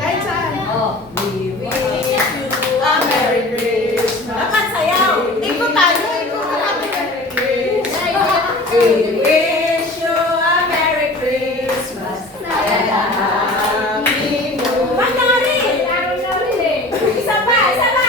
Kahit saan. We wish you a Merry Christmas. Dapat sayaw. Ikot tayo. We wish you a Merry Christmas and a Happy New Year. Manari. Isa pa, isa pa.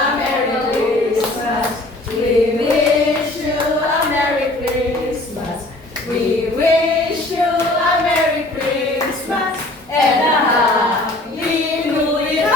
A Merry Christmas. We wish you a Merry Christmas. We wish you a Merry Christmas and a Happy New Year.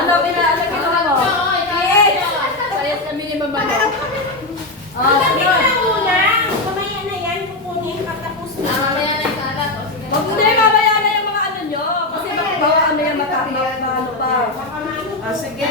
Ano ginawa mo? Parehas kami ni Mama mo. Mamaya na yan, kukunin pagtapos na. Mamaya na yung kalat. Hindi, mamaya na yung mga ano nyo. Kasi baka ano yung matapos na ano pa. Sige.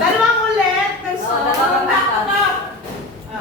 Dalawang ulit.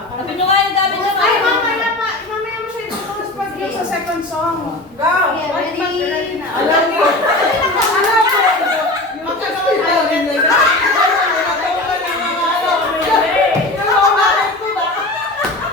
Sabi nyo nga yung dami nyo. Ay, mamaya mo siya itutulog pag sa second song. Go! Ready? Alam mo.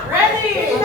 Ready?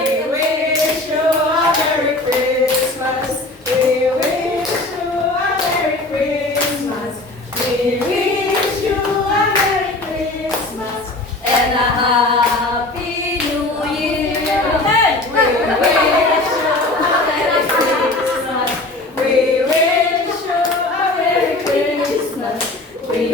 We wish you a Merry Christmas. We wish you a Merry Christmas. We wish you a Merry Christmas And a Happy New Year. We wish you a Merry Christmas. We wish you a Merry Christmas. We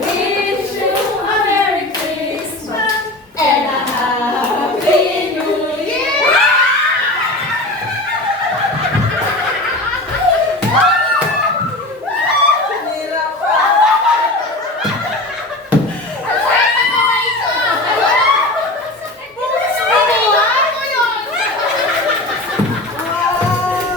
wish you a Merry Christmas and a Happy New Year.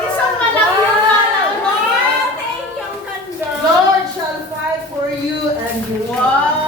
Isang malaki yung alam mo. Thank you, ang ganda. Lord shall fight for you and you won.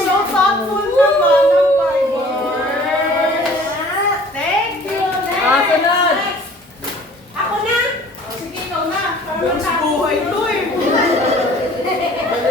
So thoughtful naman ang Bible. Thank you. Sunod. Ako na. Sige, ikaw na. Buong buhay to eh.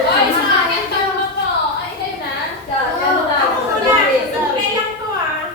Ay, sa akin ka mo po. Ay, kayo na. Ako na. Simple lang to ah.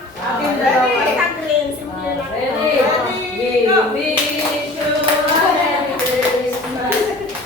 Ready? Tagrin. Simple lang. Ready? Ready? Go. We wish you a Merry Christmas.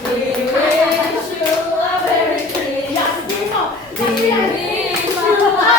We wish you a Merry Christmas. We wish you a Merry Christmas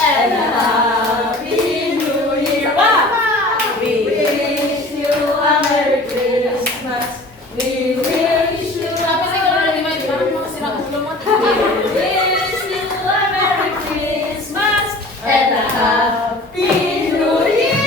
and a Happy New Year. We wish you a Merry Christmas. We wish you a Merry Christmas. We wish you a Merry Christmas and a Happy New Year.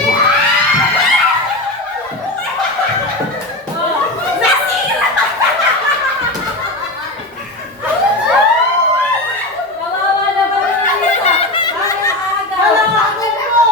Kawawa na kami ng isa. Aga. Halakagin mo.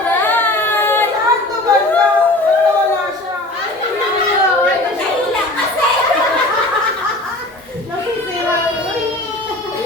Nay! Ano ba na? Ano wala siya?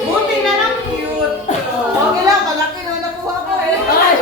Buti na lang cute. Okay lang, malaki na nakuha ko eh. Ay!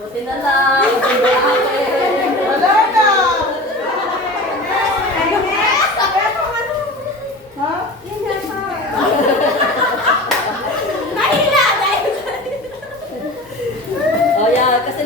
Buti na lang. Buti na lang. Wala na.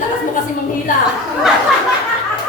lakas mo kasi manghila.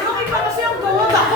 Yung iba kasi ang gawad ako.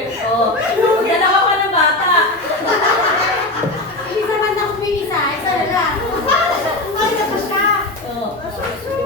Dalawa pa ng bata. Isa man ako may isa na lang. Ay, naku siya.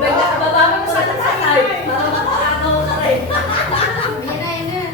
Bababa mo sa tatay para makakagaw na rin. Yan na, yan na.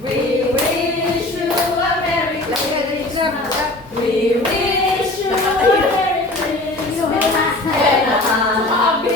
We wish you a Merry Christmas. We wish you a Merry Christmas and a Happy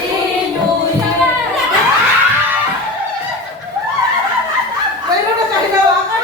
New Year. Mayroon na tayo nawakan.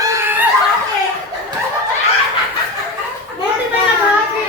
Hindi ba nabati?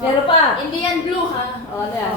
Meron pa. Indian blue, ha? Ano yan?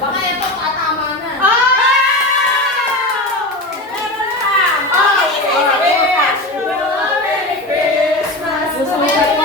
Baka ito tatama na. Gusto mo sa ko?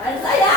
Ang saya!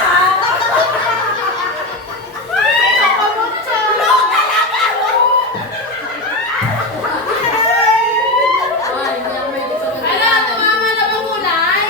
Ala, tumama na ba kulay?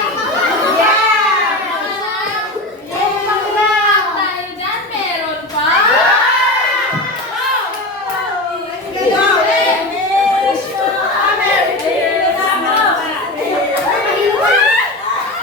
Dahil dyan, meron pa?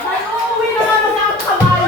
May uuwi na nga mga kamay.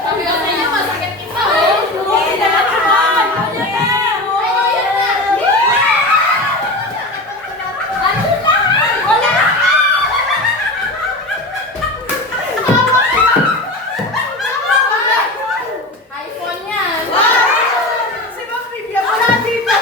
Sabi ko sa inyo, masakit ito. iPhone yan. Si Ma'am Vivian, wala dito.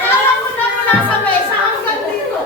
Alam mo na mula sa mesa hanggang dito.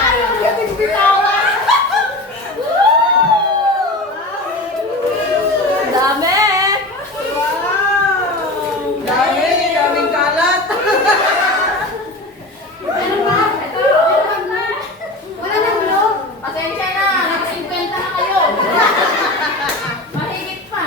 Ayaw niya din bitawan. Dami! Wow! Daming kalat. Wala na blue. Pasensya na, nag-50 na kayo. Mahigit pa.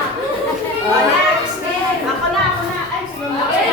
Next. Ako na. Ay, si Ma'am Okay.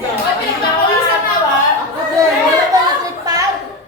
Oy, pinagpapawisan na ako.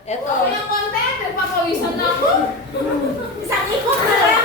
Ito. Ako yung content, pinagpapawisan na ako. Isang ikot na lang.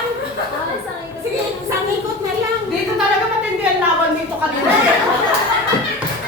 Sige, isang ikot na lang. Dito talaga matindi ang laban dito kanina.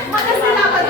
Matindi laban.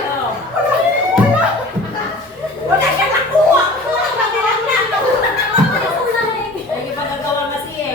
Wala siya nakuha. Madilang lang. Nagipagagawa kasi eh.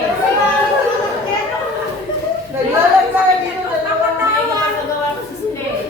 Naglalag na dito dalawa. Nagipagagawa kasi sila eh.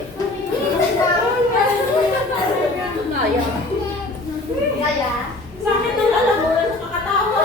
Sa akin nang alam mo, nakakatawa.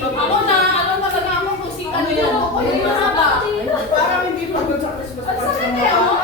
Ako na, ano talaga ako kung si ano yun. Hindi mahaba. Parang hindi pa doon sa Christmas Ang party. sakit eh, oh.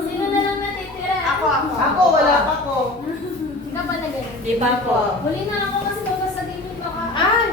Sino na lang natitira? Ako, wala pa ko. Hindi ka pa na ganun. Di ba po? Huli na ako kasi babasagin yung baka. Ay!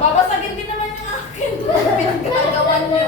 Babasagin din naman yung akin. Pinagagawan nyo.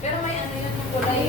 Pero may ano yun yung kulay.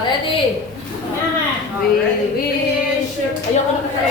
Ready? We wish you... Ayoko na kasi.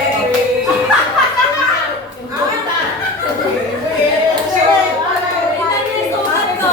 Tingnan niyo yung sukat ko.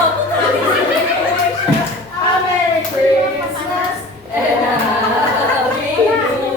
A Merry Christmas and a Happy New Year.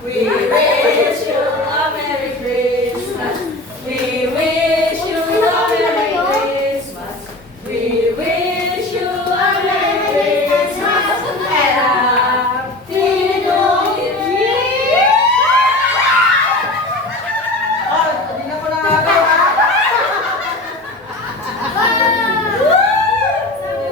We wish you a Merry Christmas. We wish you a Merry Christmas. We wish you a Merry Christmas and a Happy New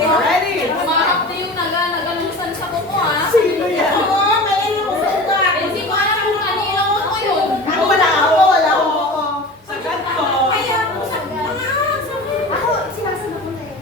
Ready? Umarap din yung nagalusan sa kuko ah. Sino yan? Oo, may ano ko sa Hindi ko alam kung kanino ko yun. Ako wala ako. Sagat ko. Kaya ako sa Ako, sinasagot ko na eh.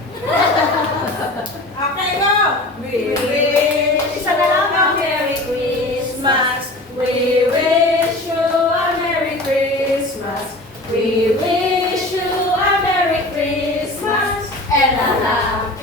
Okay, go! We wish Isa na lang, a Merry Christmas. We wish you a Merry Christmas. We wish you a Merry Christmas and a Happy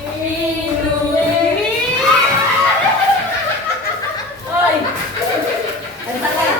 New Year. Oy! Ano ba yan?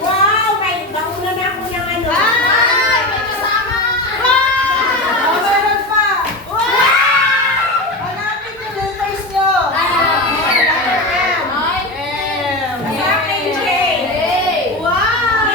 Wow! May bakunan na ako ng ano. Ay! May kasama! Oh, meron pa! Hanapin yung letters nyo! Letter M. Ay! M. Sa akin, J. Hey! Wow!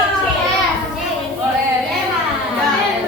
Oh, M.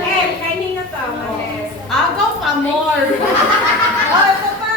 Eh, kanina to. Males. Agaw pa more. Oh, ito pa.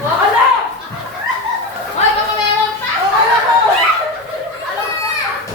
Wala! Ay, baka meron pa! Wala ko.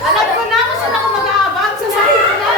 Alam ko na kung saan ako mag-aabang sa sarili ko na.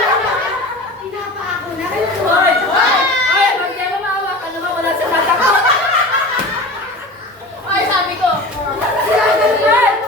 Pinapa ako na. Hoy! Hoy! Hoy! Huwag niya mo maawakan naman. Wala sa tata ko. Ay, sabi ko.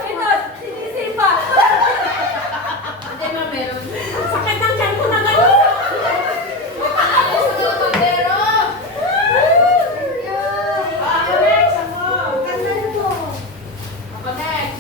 Ito, sinisipa. Hindi ma meron. Sakit ng tiyan ko na gano'n. Ayos na lang bandero. Ako next, ako. Ganda nito. Ako next.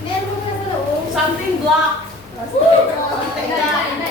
Meron ko na sa loob. Something black. Ina.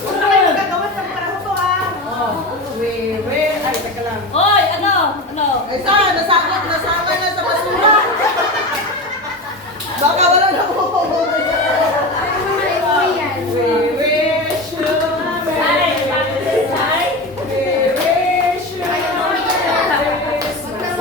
Huwag kayo gagawin ng parang to ah. Oh, wait. Ay, teka lang. Hoy, ano? Ay, saan? Nasama na sa basura. Baka wala na po. We wish you a Merry Christmas. We wish you a Merry Christmas.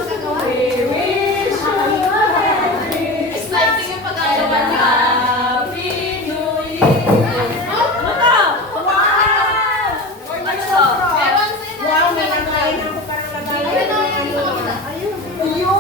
We wish you a Merry Christmas. Exciting yung pagkagawa niya. Happy New Year. Ano to? Wow! Ano to? Meron sila. Wow, may lagayan ako para lagayan. Ayun. Ayun,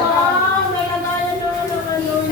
wow, may lagayan doon ng ano yun.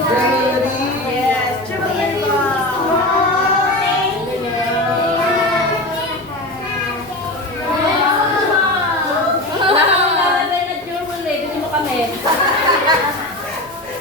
Yes. Chocolate ba?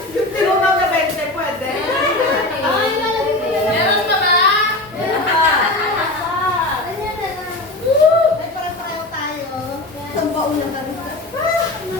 Yung tinunang na 20, pwede. Meron pa ba? Meron pa.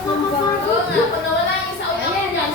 Oo nga, kung nawala yung isa ulit yan.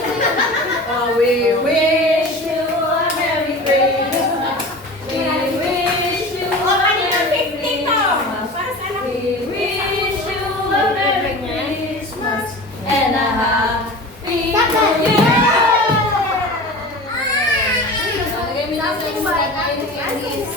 Oh, we wish you a Merry Christmas. We wish you a Merry Christmas. We wish you a Merry Christmas and a Happy New Year. Lagay mo na sa candies.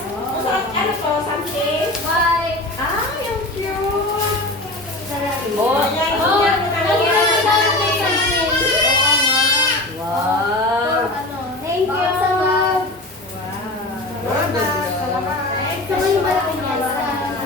Ano to, something? Bye. Ah, yung cute. Oh, Ayan, Oh, yan. lagay na sa candies. wow. Thank you. Wow.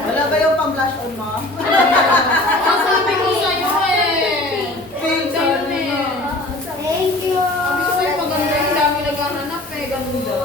Wala ba yung pang-blush on mo? Ang sabi ko sa'yo eh. Pink, Ganun eh. Thank you. Sabi ko sa'yo maganda yung dami naghahanap eh. Ganun daw.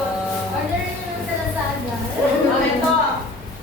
Oh, ito.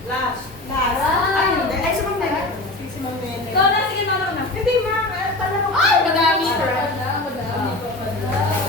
Last. Last. Ay, hindi. Ay, si Ma'am Nene. Si Ma'am Nene. Ikaw na, sige na na. Hindi, ma'am. Talaro ko. Ay, madami.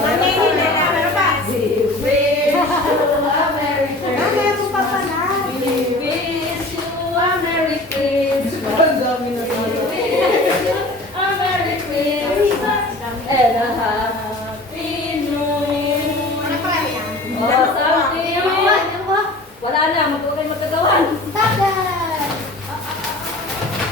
Manini na na. Ano ba? We wish you a Merry Ah, meron pa pala. We wish you a Merry Christmas. Ang dami na tayo. A Merry Christmas and a Happy New Year. Ano pa yan? Oh, something. Wala na, huwag kayo magkagawan.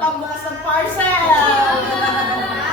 Pambukas ng parcel.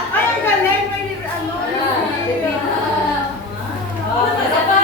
Ay, ang galing. May ano. Oh, isa pa.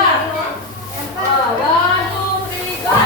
Oh, 1, 2, 3, go!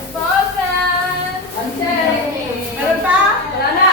Spoken! Uncheck. Meron pa? Wala na.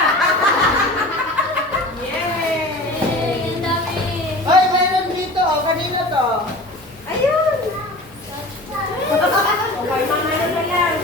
Yay! Ay, mayroon dito. Oh, kanina to. Ayun. Okay, mga ano na yan.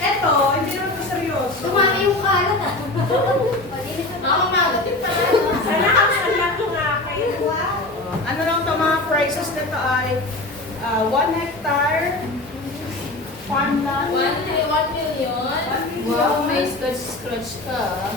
Eto, hindi naman to seryoso. Dumami yung kalat ah. Ako magating pa. Sana ang salat ng akin. Wow. Ano lang to, mga prices nito ay 1 hectare farmland. 1 million. Wow, may scratch ka.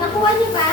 Nakuha niyo ba?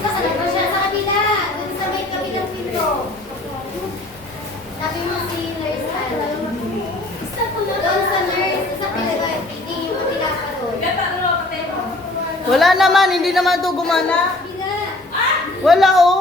Saan ba siya? Sa kabila. Doon sa may kabilang pinto. Sabi mo si nurse doon sa nurse. Sa pinagay. Hindi mo nila pa doon. Wala naman, hindi naman ito gumana. Kabila. Wala oh.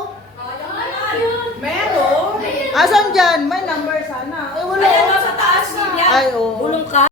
Meron. Asan dyan? May number sana. Eh wala Ayan, oh. sa taas niya. Ay oh. Bulong ka.